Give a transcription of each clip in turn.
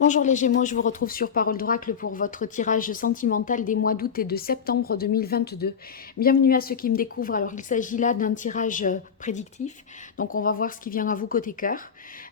Bonjour les Gémeaux, je vous retrouve sur Parole d'Oracle pour votre tirage sentimental des mois d'août et de septembre 2022. Bienvenue à ceux qui me découvrent. Alors il s'agit là d'un tirage prédictif, donc on va voir ce qui vient à vous côté cœur.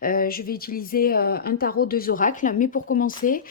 Je vais utiliser un tarot, deux oracles, mais pour commencer,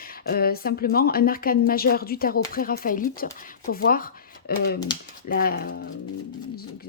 simplement un arcane majeur du tarot pré-raphaélite pour voir euh, la-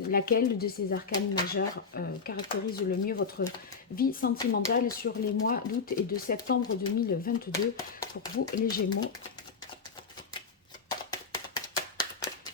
laquelle de ces arcanes majeurs caractérise le mieux votre vie sentimentale sur les mois d'août et de septembre 2022 pour vous les Gémeaux.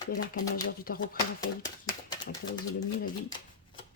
C'est l'arcane majeur du tarot pré-raphaélite qui caractérise le mieux la vie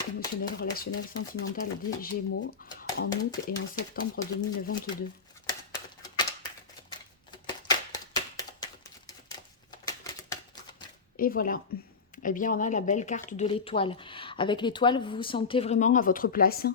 émotionnelle, relationnelle, sentimentale des Gémeaux en août et en septembre 2022. Et voilà. Eh bien, on a la belle carte de l'étoile. Avec l'étoile, vous vous sentez vraiment à votre place.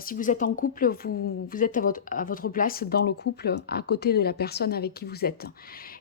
Si vous êtes en couple, vous êtes à votre place dans le couple, à côté de la personne avec qui vous êtes.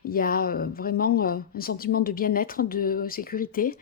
Il y a vraiment un sentiment de bien-être, de sécurité.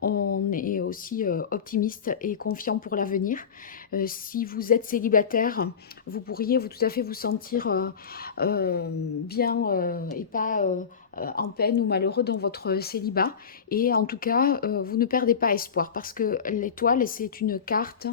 On est aussi optimiste et confiant pour l'avenir. Si vous êtes célibataire, vous pourriez tout à fait vous sentir bien et pas en peine ou malheureux dans votre célibat. Et en tout cas, vous ne perdez pas espoir parce que l'étoile, c'est une carte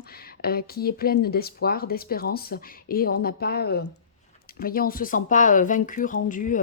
qui est pleine d'espoir, d'espérance. Et on n'a pas... vous voyez, on ne se sent pas vaincu, rendu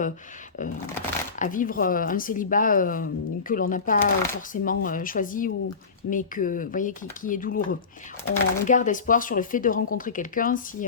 à vivre un célibat que l'on n'a pas forcément choisi, mais que, vous voyez, qui est douloureux. On garde espoir sur le fait de rencontrer quelqu'un si,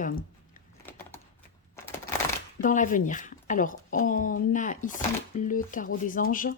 dans l'avenir. Alors, on a ici le tarot des anges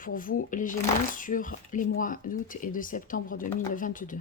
pour vous, les Gémeaux, sur les mois d'août et de septembre 2022.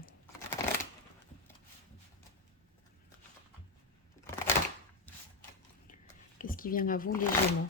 Qu'est-ce qui vient à vous, les Gémeaux?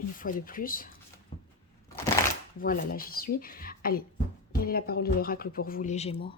Une fois de plus. Voilà, là j'y suis. Allez, quelle est la parole de l'oracle pour vous, les Gémeaux?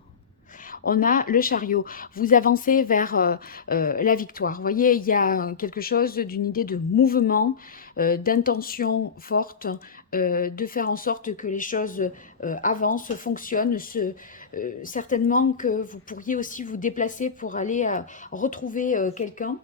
On a le chariot. Vous avancez vers la victoire. Vous voyez, il y a quelque chose d'une idée de mouvement, d'intention forte, de faire en sorte que les choses avancent, fonctionnent. Certainement que vous pourriez aussi vous déplacer pour aller retrouver quelqu'un.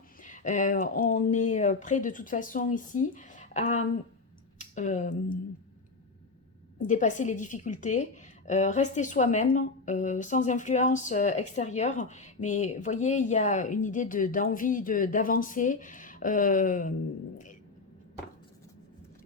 On est prêt de toute façon ici à dépasser les difficultés, rester soi-même, sans influence extérieure. Mais vous voyez, il y a une idée d'envie d'avancer. euh,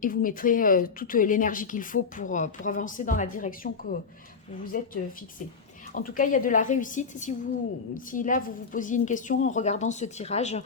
et vous mettrez toute l'énergie qu'il faut pour avancer dans la direction que vous vous êtes fixé. En tout cas, il y a de la réussite. Si là, vous vous posiez une question en regardant ce tirage,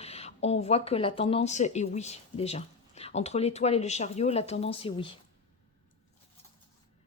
on voit que la tendance est oui, déjà. Entre l'étoile et le chariot, la tendance est oui.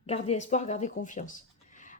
Gardez espoir, gardez confiance.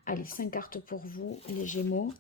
Allez, 5 cartes pour vous, les Gémeaux.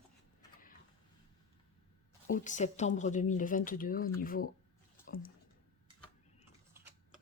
Août-septembre 2022 au niveau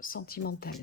sentimental.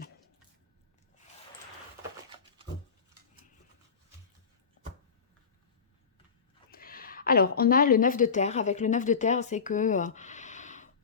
Alors, on a le 9 de terre. Avec le 9 de terre, c'est que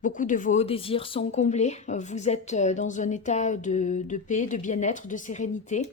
beaucoup de vos désirs sont comblés. Vous êtes dans un état de paix, de bien-être, de sérénité.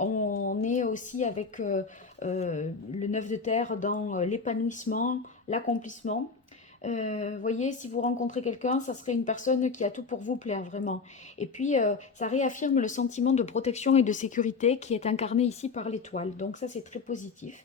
On est aussi avec le 9 de terre dans l'épanouissement, l'accomplissement. Voyez, si vous rencontrez quelqu'un, ça serait une personne qui a tout pour vous plaire, vraiment. Et puis, ça réaffirme le sentiment de protection et de sécurité qui est incarné ici par l'étoile. Donc ça, c'est très positif.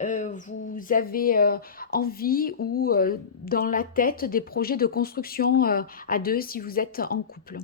Vous avez envie ou dans la tête des projets de construction à deux si vous êtes en couple.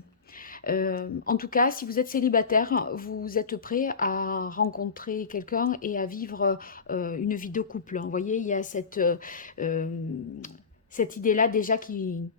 En tout cas, si vous êtes célibataire, vous êtes prêt à rencontrer quelqu'un et à vivre une vie de couple. Vous voyez, il y a cette idée-là déjà qui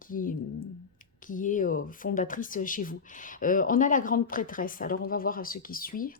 est fondatrice chez vous. On a la grande prêtresse. Alors, on va voir ce qui suit.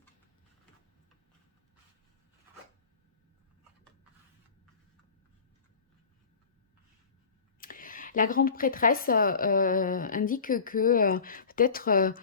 La grande prêtresse indique que peut-être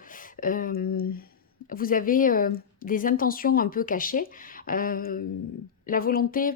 vous avez des intentions un peu cachées, la volonté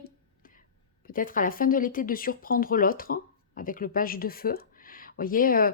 peut-être à la fin de l'été de surprendre l'autre avec le page de feu. Vous voyez,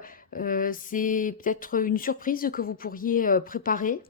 c'est peut-être une surprise que vous pourriez préparer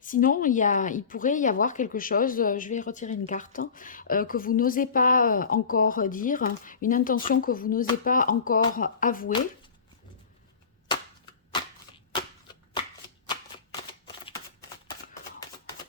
Sinon, il pourrait y avoir quelque chose, je vais retirer une carte, que vous n'osez pas encore dire, une intention que vous n'osez pas encore avouer.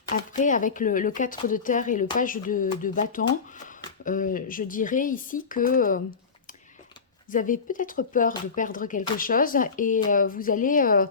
Après, avec le 4 de terre et le page de bâton, je dirais ici que vous avez peut-être peur de perdre quelque chose et vous allez,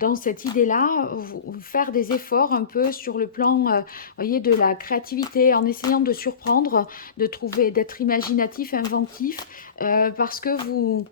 dans cette idée-là, vous faire des efforts un peu sur le plan, voyez, de la créativité, en essayant de surprendre, de trouver, d'être imaginatif, inventif, parce que vous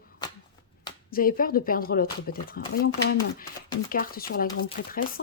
avez peur de perdre l'autre peut-être. Voyons quand même une carte sur la grande prêtresse.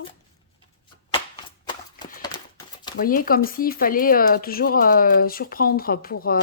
Vous voyez, comme s'il fallait toujours surprendre pour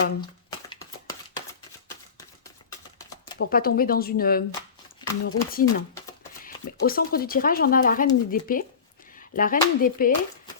pas tomber dans une routine. Mais au centre du tirage, on a la reine d'épée. La reine d'épée,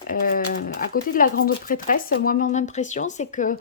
à côté de la grande prêtresse, moi, mon impression, c'est que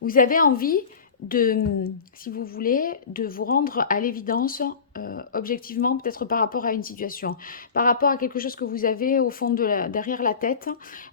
vous avez envie de, si vous voulez, de vous rendre à l'évidence, objectivement, peut-être par rapport à une situation, par rapport à quelque chose que vous avez au fond derrière la tête.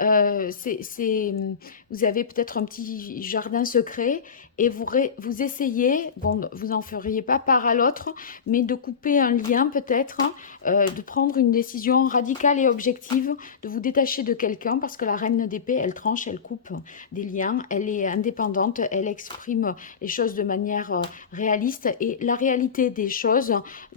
Vous avez peut-être un petit jardin secret et vous essayez, bon, vous n'en feriez pas part à l'autre, mais de couper un lien peut-être, de prendre une décision radicale et objective, de vous détacher de quelqu'un, parce que la reine d'épée, elle tranche, elle coupe des liens, elle est indépendante, elle exprime les choses de manière réaliste, et la réalité des choses,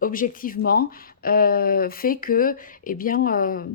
objectivement, fait que, eh bien,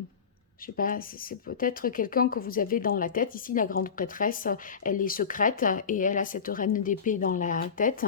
je sais pas, c'est peut-être quelqu'un que vous avez dans la tête. Ici, la grande prêtresse, elle est secrète et elle a cette reine d'épée dans la tête.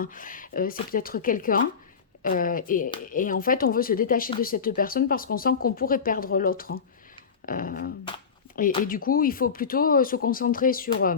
C'est peut-être quelqu'un. Et en fait, on veut se détacher de cette personne parce qu'on sent qu'on pourrait perdre l'autre. Et du coup, il faut plutôt se concentrer sur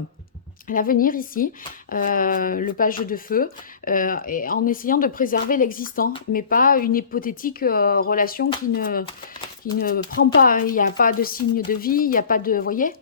l'avenir ici, le page de feu, et en essayant de préserver l'existant, mais pas une hypothétique relation qui ne prend pas. Il n'y a pas de signe de vie, il n'y a pas de... Vous voyez?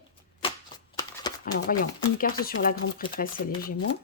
Alors, voyons, une carte sur la grande prêtresse, les Gémeaux.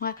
Ouais.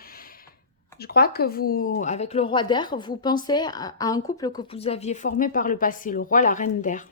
Je crois que vous, avec le roi d'air, vous pensez à un couple que vous aviez formé par le passé, le roi, la reine d'air.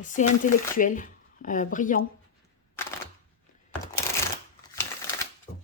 C'est intellectuel, brillant.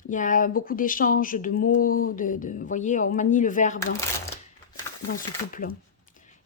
Il y a beaucoup d'échanges de mots, vous voyez, on manie le verbe dans ce couple.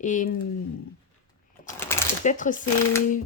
Et peut-être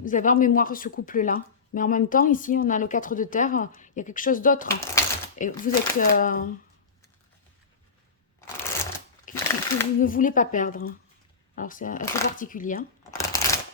vous avez en mémoire ce couple-là. Mais en même temps, ici, on a le 4 de terre, il y a quelque chose d'autre. Et vous êtes... que vous ne voulez pas perdre. Alors, c'est assez particulier.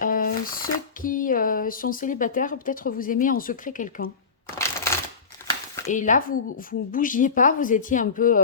Ceux qui sont célibataires, peut-être vous aimez en secret quelqu'un. Et là, vous bougiez pas, vous étiez un peu...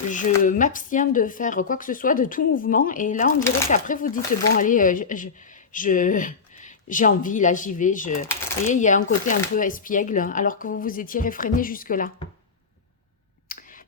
je m'abstiens de faire quoi que ce soit, de tout mouvement. Et là, on dirait qu'après, vous dites, bon, allez, j'ai envie, là, j'y vais. Vous voyez, il y a un côté un peu espiègle, alors que vous vous étiez réfréné jusque-là.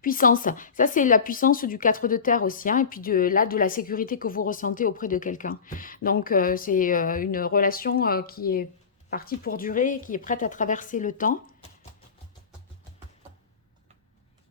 Puissance, ça c'est la puissance du 4 de terre aussi, hein, et puis de la sécurité que vous ressentez auprès de quelqu'un. Donc c'est une relation qui est partie pour durer, qui est prête à traverser le temps,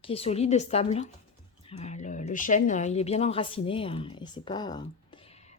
qui est solide, stable. Le chêne, il est bien enraciné, et c'est pas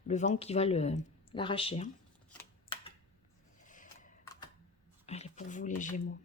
le vent qui va l'arracher. Hein. Allez, pour vous les Gémeaux.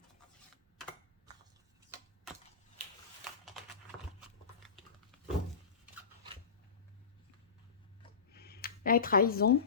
La trahison.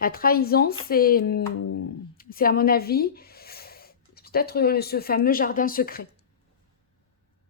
La trahison, c'est à mon avis, peut-être ce fameux jardin secret.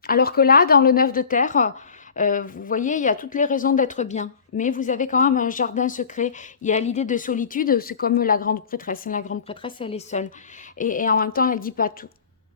Alors que là, dans le 9 de terre, vous voyez, il y a toutes les raisons d'être bien. Mais vous avez quand même un jardin secret. Il y a l'idée de solitude, c'est comme la grande prêtresse. La grande prêtresse, elle est seule. Et en même temps, elle ne dit pas tout.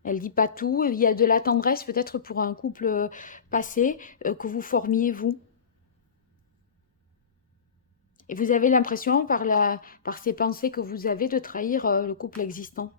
Elle ne dit pas tout. Il y a de la tendresse peut-être pour un couple passé que vous formiez, vous. Et vous avez l'impression, par ces pensées que vous avez, de trahir le couple existant.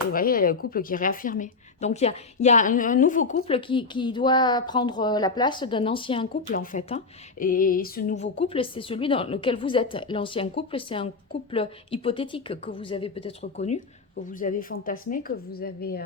Et vous voyez, le couple qui est réaffirmé. Donc, il y a un nouveau couple qui doit prendre la place d'un ancien couple, en fait, hein. Et ce nouveau couple, c'est celui dans lequel vous êtes. L'ancien couple, c'est un couple hypothétique que vous avez peut-être connu, que vous avez fantasmé, que vous avez,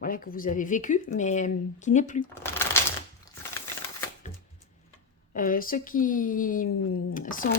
voilà, que vous avez vécu, mais qui n'est plus. Ceux qui sont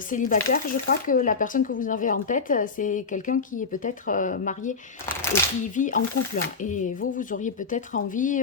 célibataires, je crois que la personne que vous avez en tête, c'est quelqu'un qui est peut-être marié et qui vit en couple. Et vous, vous auriez peut-être envie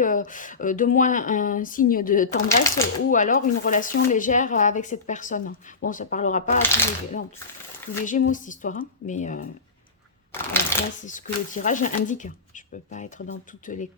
de moins un signe de tendresse ou alors une relation légère avec cette personne. Bon, ça ne parlera pas à tous les Gémeaux, cette histoire, hein, mais voilà, là, c'est ce que le tirage indique. Je ne peux pas être dans toutes les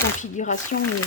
configurations et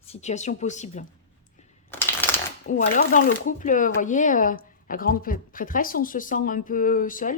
situations possibles. Ou alors, dans le couple, vous voyez, la grande prêtresse, on se sent un peu seul,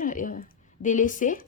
délaissé.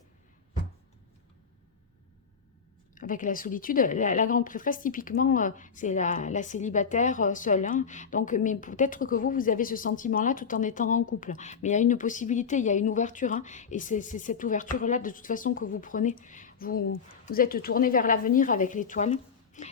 Avec la solitude, la grande prêtresse, typiquement, c'est la célibataire seule, hein. Donc, mais peut-être que vous avez ce sentiment-là tout en étant en couple. Mais il y a une possibilité, il y a une ouverture, hein. Et c'est cette ouverture-là, de toute façon, que vous prenez. Vous êtes tourné vers l'avenir avec l'étoile.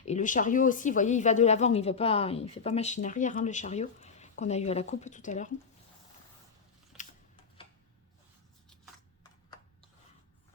Et le chariot aussi, vous voyez, il va de l'avant, il ne fait pas machine arrière, hein, le chariot qu'on a eu à la coupe tout à l'heure.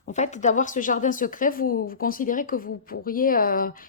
En fait, d'avoir ce jardin secret, vous considérez que vous pourriez...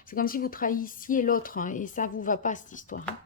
c'est comme si vous trahissiez l'autre, hein, et ça vous va pas, cette histoire, hein.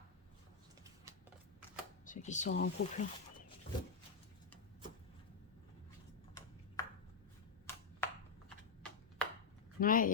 Ceux qui sont en couple. Ouais,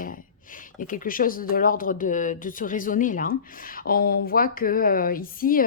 il y a quelque chose de l'ordre de se raisonner, là, hein. On voit que ici,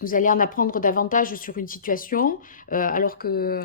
vous allez en apprendre davantage sur une situation, alors que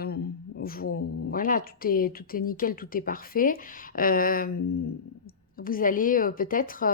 voilà, tout est nickel, tout est parfait. Vous allez peut-être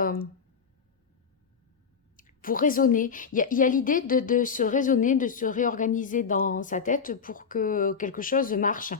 vous raisonner. Il y a l'idée de se raisonner, de se réorganiser dans sa tête pour que quelque chose marche.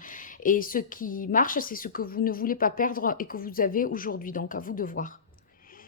Et ce qui marche, c'est ce que vous ne voulez pas perdre et que vous avez aujourd'hui. Donc, à vous de voir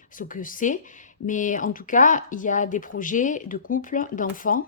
ce que c'est. Mais en tout cas, il y a des projets de couple, d'enfants,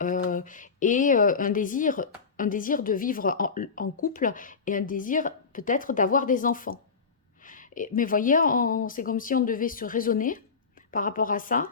et un désir de vivre en couple et un désir peut-être d'avoir des enfants. Mais voyez, c'est comme si on devait se raisonner par rapport à ça,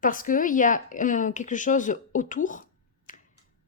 parce qu'il y a quelque chose autour,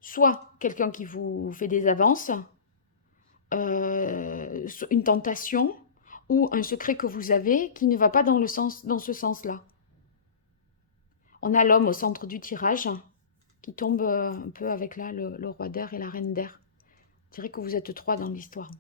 soit quelqu'un qui vous fait des avances, une tentation, ou un secret que vous avez qui ne va pas dans ce sens-là. On a l'homme au centre du tirage, qui tombe un peu avec là le roi d'air et la reine d'air. Je dirais que vous êtes trois dans l'histoire.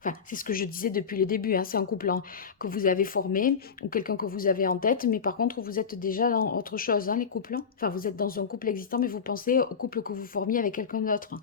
Enfin, c'est ce que je disais depuis le début, hein. C'est un couple que vous avez formé, ou quelqu'un que vous avez en tête, mais par contre, vous êtes déjà dans autre chose, hein, les couples. Enfin, vous êtes dans un couple existant, mais vous pensez au couple que vous formiez avec quelqu'un d'autre.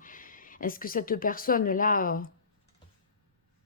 Est-ce que cette personne-là...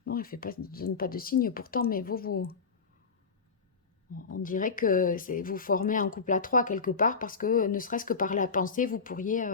non, elle ne donne pas de signe pourtant, mais on dirait que vous formez un couple à trois quelque part, parce que ne serait-ce que par la pensée, vous pourriez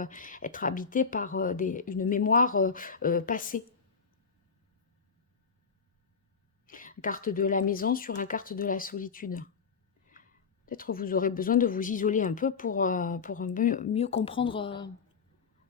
être habité par une mémoire passée. La carte de la maison sur la carte de la solitude. Peut-être vous aurez besoin de vous isoler un peu pour mieux comprendre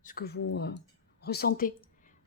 ce que vous ressentez.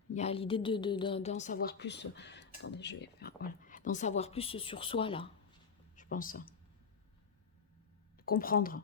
Il y a l'idée d'en savoir plus. Attendez, je vais faire... Voilà. D'en savoir plus sur soi, là, je pense. Comprendre.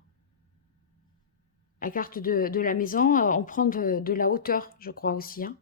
La carte de la maison, on prend de la hauteur, je crois aussi, hein.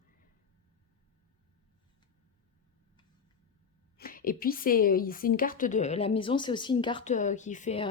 Et puis, c'est une carte de la maison, c'est aussi une carte qui fait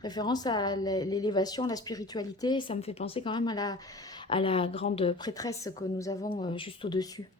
référence à l'élévation, la spiritualité. Ça me fait penser quand même à la grande prêtresse que nous avons juste au-dessus.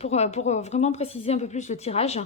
Pour vraiment préciser un peu plus le tirage,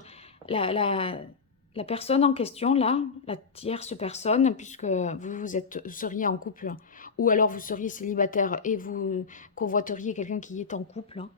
la personne en question, là, la tierce personne, puisque vous seriez en couple, ou alors vous seriez célibataire et vous convoiteriez quelqu'un qui est en couple, hein,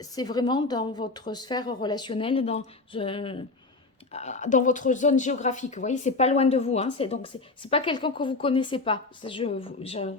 c'est vraiment dans votre sphère relationnelle, dans votre zone géographique. Vous voyez, c'est pas loin de vous, hein, donc c'est pas quelqu'un que vous connaissez pas.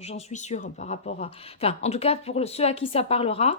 J'en suis sûre par rapport à... Enfin, en tout cas, pour ceux à qui ça parlera,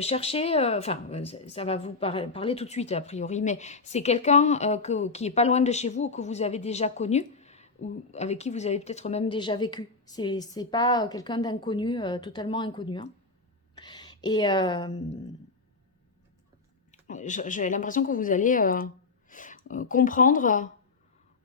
cherchez... enfin, ça va vous parler tout de suite, a priori, mais c'est quelqu'un qui est pas loin de chez vous, que vous avez déjà connu. ou avec qui vous avez peut-être même déjà vécu. C'est pas quelqu'un d'inconnu, totalement inconnu, hein. Et j'ai l'impression que vous allez comprendre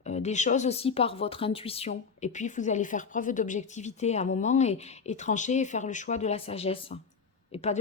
des choses aussi par votre intuition. Et puis, vous allez faire preuve d'objectivité à un moment et trancher et faire le choix de la sagesse. Et pas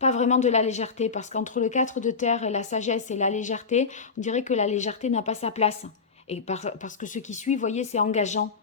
vraiment de la légèreté, parce qu'entre le 4 de terre et la sagesse et la légèreté, on dirait que la légèreté n'a pas sa place. Et parce que ce qui suit, vous voyez, c'est engageant.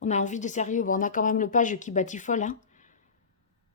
On a envie de sérieux. Bon, on a quand même le page qui batifole, hein.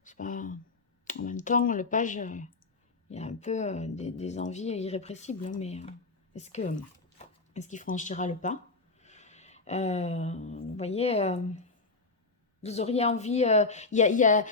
C'est pas... En même temps, le page, il y a un peu des envies irrépressibles, hein, mais est-ce qu'il franchira le pas? Vous voyez, vous auriez envie... il y a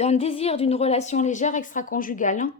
un désir d'une relation légère extra-conjugale, hein.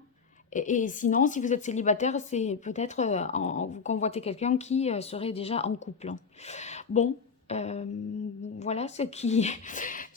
Et sinon, si vous êtes célibataire, c'est peut-être vous convoitez quelqu'un qui serait déjà en couple, hein. Bon, voilà ce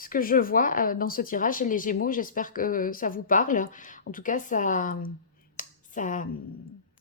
que je vois dans ce tirage, les Gémeaux. J'espère que ça vous parle. En tout cas, ça,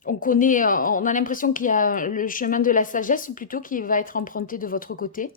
on connaît, on a l'impression qu'il y a le chemin de la sagesse plutôt qui va être emprunté de votre côté.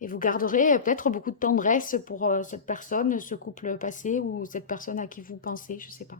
Et vous garderez peut-être beaucoup de tendresse pour cette personne, ce couple passé ou cette personne à qui vous pensez, je ne sais pas.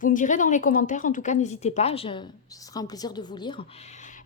Vous me direz dans les commentaires, en tout cas, n'hésitez pas, ce sera un plaisir de vous lire.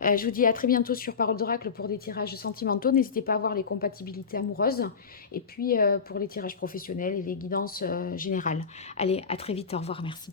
Je vous dis à très bientôt sur Parole d'Oracle pour des tirages sentimentaux. N'hésitez pas à voir les compatibilités amoureuses. Et puis pour les tirages professionnels et les guidances générales. Allez, à très vite, au revoir, merci.